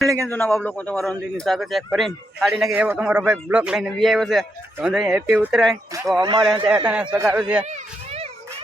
કેમ છો નવા બ્લોક માં તમારું અંદરનું સ્વાગત છે. કરીને કાઢી નાખી એવો તમારો ભાઈ બ્લોક લઈને વી આવ્યો છે. તો અંદર હેપી ઉતરાય તો અમારે ત્યાં સગાડું છે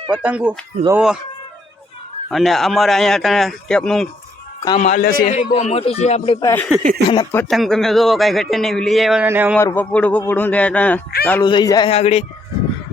પતંગો જોવો અને અમારે અહીંયા ત્યાં ટેપનું કામ હાલે છે બહુ મોટી છે આપણી પાસે અને પતંગ તમે જોવો કાંઈ ઘટે નહીં લઈ આવ્યા અને અમારું પપડું ચાલુ થઈ જાય આગળ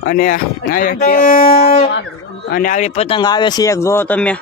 અને આગળ પતંગ આવે છે એક જોવો તમે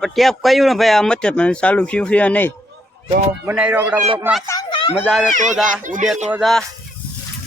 ટેપ કહ્યું ને ભાઈ આ મત પણ ચાલુ થયું છે નહીં તો બનાવી રહ્યો આપણા બ્લોકમાં મજા આવે તો જા ઉડે તો જા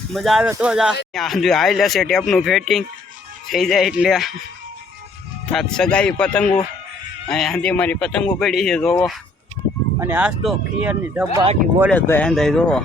મજા આવે તો જા હાઈ લેશે ટેપનું ફિટિંગ થઈ જાય એટલે સગાઈ પતંગો અહીંયા મારી પતંગો પડી છે જોવો અને આજ તો ખીયરની ડબ્બા આટી બોલે જ ભાઈ અંદાજ જોવો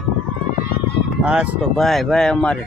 આજ તો ભાઈ અમારે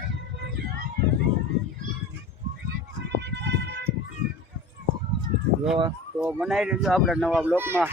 તો બનાવી દેજો આપણે નવા બ્લોકમાં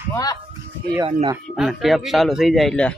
ખીયરના અને ટેપ ચાલુ થઈ જાય એટલે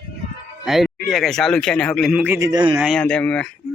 વિડીયો કઈ ચાલુ છે ને હકલી મૂકી દીધું ને અહીંયા તેમ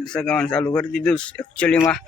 સગાવાનું ચાલુ કરી દીધું એકચ્યુઅલીમાં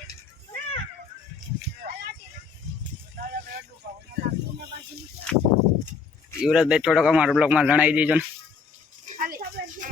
યુવરાજભાઈ થોડોક અમારા બ્લોકમાં જણાવી દેજો ને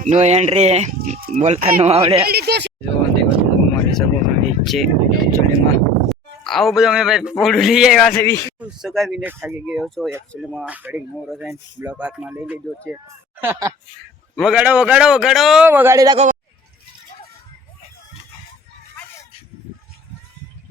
નો એન્ટ્રી બોલતા ન આવડે મારી સગવડ છે એકચ્યુઅલીમાં આવું બધું મેં ભાઈ પોડું લઈ આવ્યા છે સગાવીને થાકી ગયો છો એકચ્યુઅલીમાં ઘડી મોરો થઈને બ્લોક હાથમાં લઈ લીધો છે વગાડો વગાડી રાખો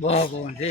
બહુ છે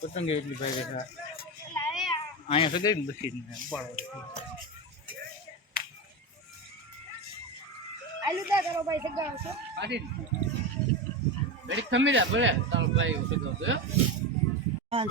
પતંગ એટલી ભાઈ અહીંયા સગાઈ બસી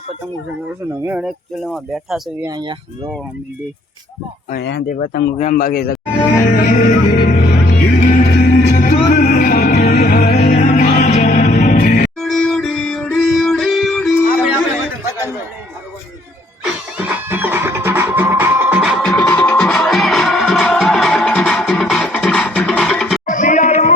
પતંગો બેઠા છે અહીંયા જો અહીંયા પતંગો કેમ બાકી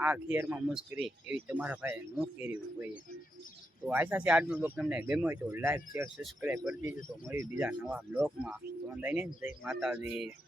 આ ખીયરમાં મુશ્કેલી એવી તમારા ભાઈ ન કરી હોય તો આશા છે આજનો બ્લોગ તમને ગમ્યો હોય તો લાઈક શેર સબસ્ક્રાઈબ કરી દેજો તો મળી બીજા નવા બ્લોગમાં તો જય માતાજી.